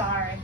sorry.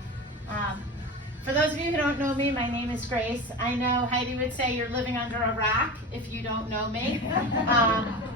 For those of you who don't know me, my name is Grace. I know Heidi would say you're living under a rock if you don't know me.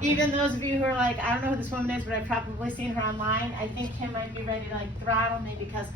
Even those of you who are like, I don't know who this woman is, but I've probably seen her online. I think Kim might be ready to like throttle me because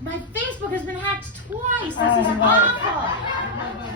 my Facebook has been hacked twice. This is awful.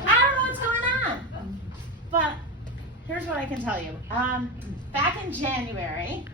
I don't know what's going on. But here's what I can tell you. Back in January,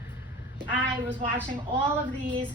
I was watching all of these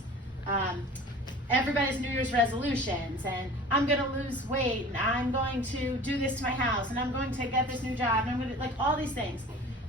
everybody's New Year's resolutions, and I'm going to lose weight, and I'm going to do this to my house, and I'm going to get this new job, and I'm going to, like, all these things.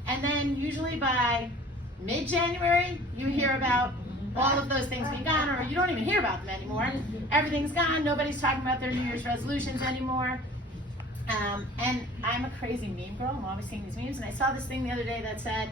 And then usually by mid-January, you hear about all of those things being gone, or you don't even hear about them anymore. Everything's gone. Nobody's talking about their New Year's resolutions anymore. And I'm a crazy meme girl. I'm always seeing these memes, and I saw this thing the other day that said,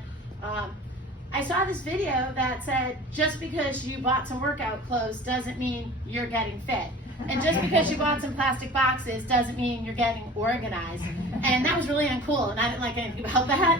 I saw this video that said, just because you bought some workout clothes doesn't mean you're getting fit. And just because you bought some plastic boxes doesn't mean you're getting organized. And that was really uncool, and I didn't like anything about that.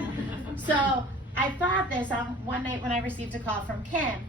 So I thought this one night when I received a call from Kim,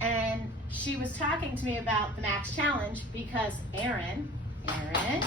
and she was talking to me about the Max Challenge because Erin had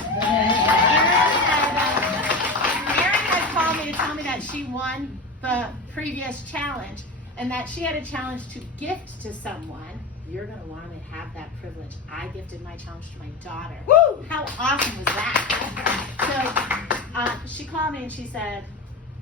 called me to tell me that she won the previous challenge, and that she had a challenge to gift to someone. You're going to want to have that privilege. I gifted my challenge to my daughter. Woo! How awesome was that? So she called me and she said,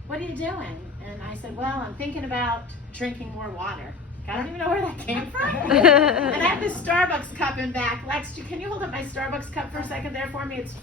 what are you doing? And I said, well, I'm thinking about drinking more water. I don't even know where that came from. And I have this Starbucks cup in back. Lex, can you hold up my Starbucks cup for a second there for me? It's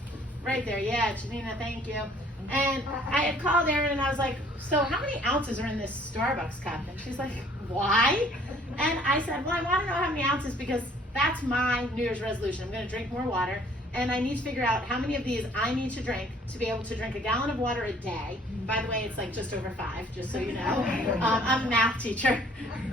right there. Yeah, Janina, thank you. And I had called Erin and I was like, so how many ounces are in this Starbucks cup? And she's like, why? And I said, well, I want to know how many ounces because that's my New Year's resolution. I'm going to drink more water, and I need to figure out how many of these I need to drink to be able to drink a gallon of water a day. By the way, it's like just over 5, just so you know. I'm a math teacher,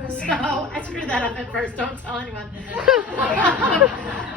so I screwed that up at first. Don't tell anyone.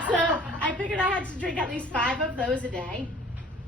So I figured I had to drink at least 5 of those a day,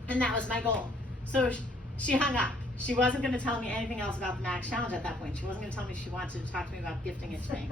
and that was my goal. So she hung up. She wasn't going to tell me anything else about the Max Challenge at that point. She wasn't going to tell me she wanted to talk to me about gifting it to me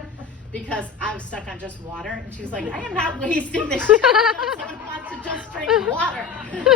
because I was stuck on just water. And she was like, I am not wasting this challenge on someone who wants to just drink water.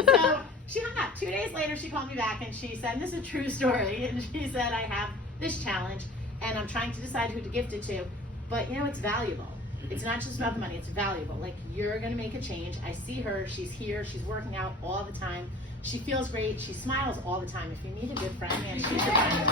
So she hung up. 2 days later, she called me back and she said, this is a true story. And she said, I have this challenge and I'm trying to decide who to gift it to. But, you know, it's valuable. It's not just about the money. It's valuable. Like, you're going to make a change. I see her. She's here. She's working out all the time. She feels great. She smiles all the time. If you need a good friend, man, she's your friend.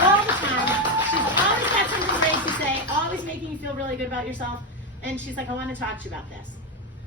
All the time. She's always got something great to say, always making you feel really good about yourself. And she's like, I want to talk to you about this.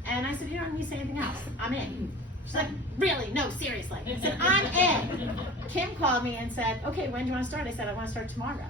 And I said, you don't need to say anything else. I'm in. She's like, really? No, seriously. I said, I'm in. Kim called me and said, okay, when do you want to start? I said, I want to start tomorrow.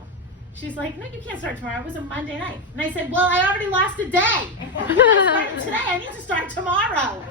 She's like, no, you can't start tomorrow. It was a Monday night. And I said, well, I already lost a day. I started today. I need to start tomorrow.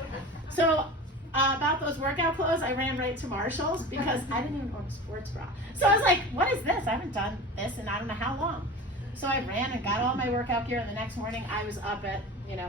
So about those workout clothes, I ran right to Marshall's because I didn't even own a sports bra. So I was like, what is this? I haven't done this in I don't know how long. So I ran and got all my workout gear, and the next morning I was up at,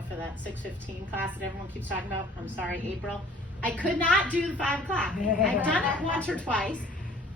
for that 6:15 class that everyone keeps talking about. I'm sorry, April. I could not do the 5 o'clock. I've done it once or twice,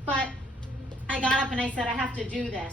but I got up and I said, I have to do this.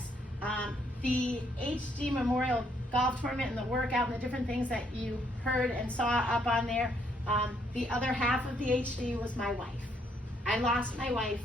The HD Memorial Golf Tournament and the workout and the different things that you heard and saw up on there, the other half of the HD was my wife. I lost my wife,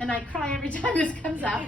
and I cry every time this comes up.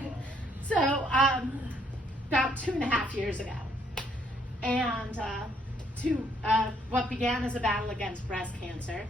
So about 2.5 years ago, and what began as a battle against breast cancer.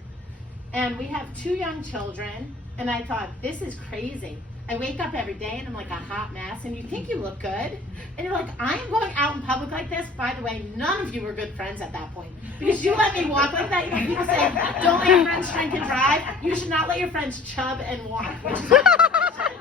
And we have 2 young children, and I thought, this is crazy. I wake up every day and I'm like a hot mess, and you think you look good, and you're like, I am going out in public like this. By the way, none of you were good friends at that point because you let me walk like that. People say, don't let your friends drink and drive. You should not let your friends chub and walk, which is what you should.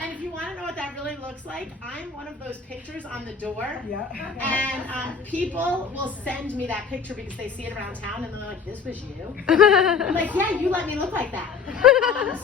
And if you want to know what that really looks like, I'm one of those pictures on the door. Yeah. And people will send me that picture because they see it around town, and they're like, this was you? I'm like, yeah, you let me look like that.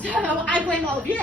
So I blame all of you.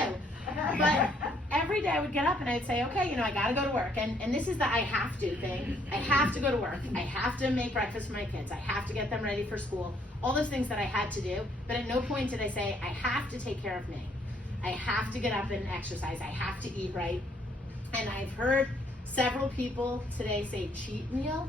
But every day I would get up and I'd say, okay, I got to go to work. And this is the I have to thing. I have to go to work. I have to make breakfast for my kids. I have to get them ready for school. All those things that I had to do. But at no point did I say, I have to take care of me. I have to get up and exercise. I have to eat right. And I've heard several people today say cheat meal.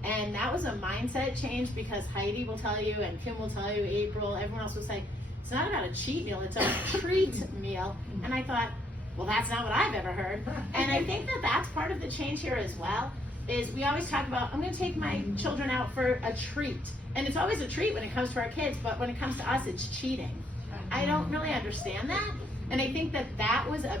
And that was a mindset change, because Heidi will tell you, and Kim will tell you, April, everyone else will say, it's not about a cheat meal, it's a treat meal. And I thought, well, that's not what I've ever heard. And I think that that's part of the change here as well, is we always talk about, I'm going to take my children out for a treat. And it's always a treat when it comes to our kids, but when it comes to us, it's cheating. I don't really understand that. And I think that that was a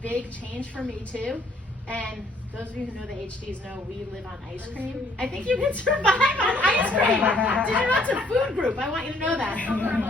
big change for me too. And those of you who know the HDs know we live on ice cream. I think you can survive on ice cream. Did you know it's a food group? I want you to know that.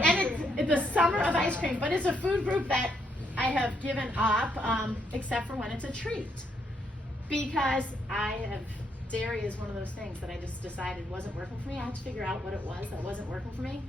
And it's the summer of ice cream, but it's a food group that I have given up, except for when it's a treat. Because dairy is one of those things that I just decided wasn't working for me. I had to figure out what it was that wasn't working for me.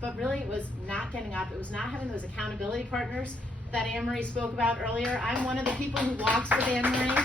But really it was not getting up. It was not having those accountability partners that Anne-Marie spoke about earlier. I'm one of the people who walks with Anne-Marie.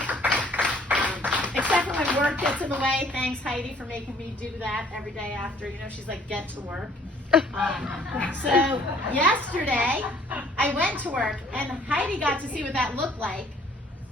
Except for when work gets in the way. Thanks, Heidi, for making me do that every day after. You know, she's like, get to work. So yesterday, I went to work, and Heidi got to see what that looked like,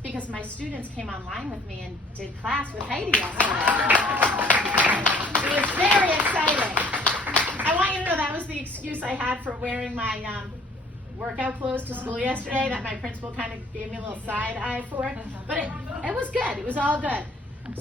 because my students came online with me and did class with Heidi yesterday. It was very exciting. I want you to know that was the excuse I had for wearing my workout clothes to school yesterday, that my principal kind of gave me a little side eye for. But it was good. It was all good.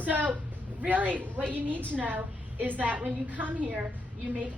So really what you need to know is that when you come here, you make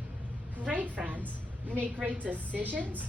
great friends, you make great decisions,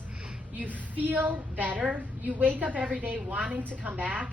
you feel better, you wake up every day wanting to come back.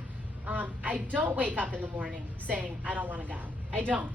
I don't wake up in the morning saying, I don't want to go. I don't.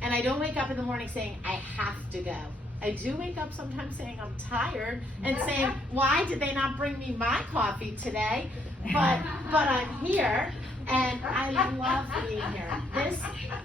And I don't wake up in the morning saying, I have to go. I do wake up sometimes saying I'm tired and saying, why did they not bring me my coffee today? But I'm here, and I love being here. This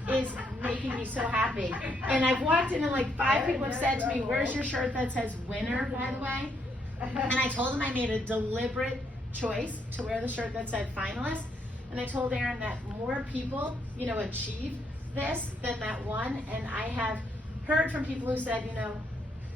is making me so happy. And I've walked in and like 5 people have said to me, where's your shirt that says winner, by the way? And I told them I made a deliberate choice to wear the shirt that said finalist. And I told Aaron that more people, you know, achieve this than that one. And I have heard from people who said, you know,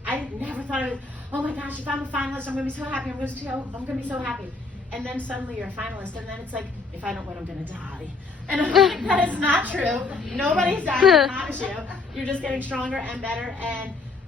I never thought of it. Oh my gosh, if I'm a finalist, I'm going to be so happy. I'm going to be so happy. And then suddenly you're a finalist, and then it's like, if I don't win, I'm going to die. And I'm like, that is not true. Nobody's dying, I promise you. You're just getting stronger and better.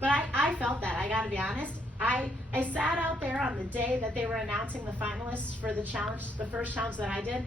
But I felt that. I got to be honest. I sat out there on the day that they were announcing the finalists for the challenge, the first challenge that I did,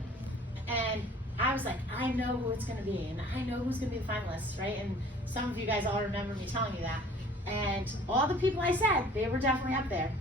and I was like, I know who it's going to be, and I know who's going to be the finalists, right? And some of you guys all remember me telling you that. And all the people I said, they were definitely up there.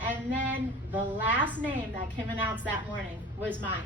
And then the last name that Kim announced that morning was mine.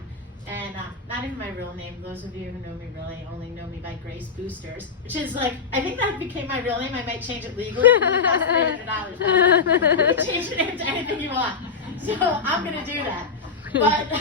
And not even my real name. Those of you who know me really only know me by Grace Boosters, which is like, I think that became my real name. I might change it legally. It costs $300. You can change your name to anything you want. So I'm going to do that. But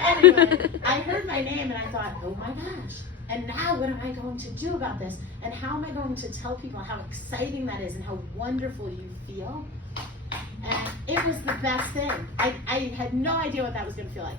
anyway, I heard my name and I thought, oh my gosh. And now what am I going to do about this? And how am I going to tell people how exciting that is and how wonderful you feel? And it was the best thing. I had no idea what that was going to feel like.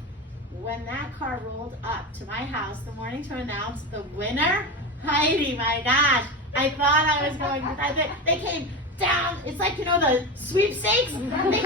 When that car rolled up to my house the morning to announce the winner, Heidi, my gosh, I thought I was going to die. They came down, it's like, you know, the sweepstakes? They came down the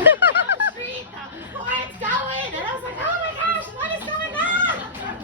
street, the points going, and I was like, oh my gosh, what is going on?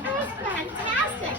It was fantastic.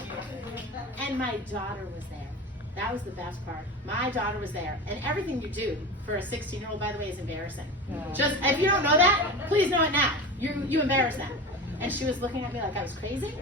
And my daughter was there. That was the best part. My daughter was there. And everything you do for a 16-year-old, by the way, is embarrassing. Yeah. Just, if you don't know that, please know it now. You embarrass them. And she was looking at me like I was crazy.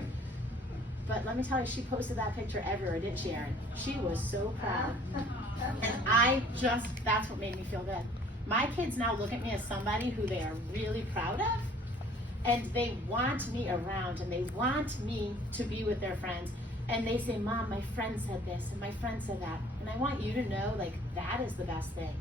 But let me tell you, she posted that picture everywhere, didn't she, Erin? She was so proud. And that's what made me feel good. My kids now look at me as somebody who they are really proud of. And they want me around, and they want me to be with their friends. And they say, Mom, my friend said this, and my friend said that. And I want you to know, like, that is the best thing.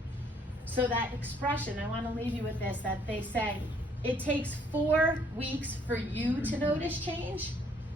So that expression, I want to leave you with this, that they say, it takes 4 weeks for you to notice change,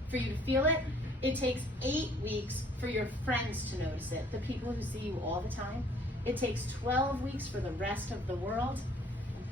for you to feel it. It takes 8 weeks for your friends to notice it, the people who see you all the time. It takes 12 weeks for the rest of the world,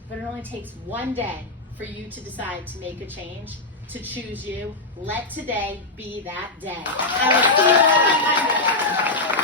but it only takes 1 day for you to decide to make a change, to choose you. Let today be that day. I will see you on Monday.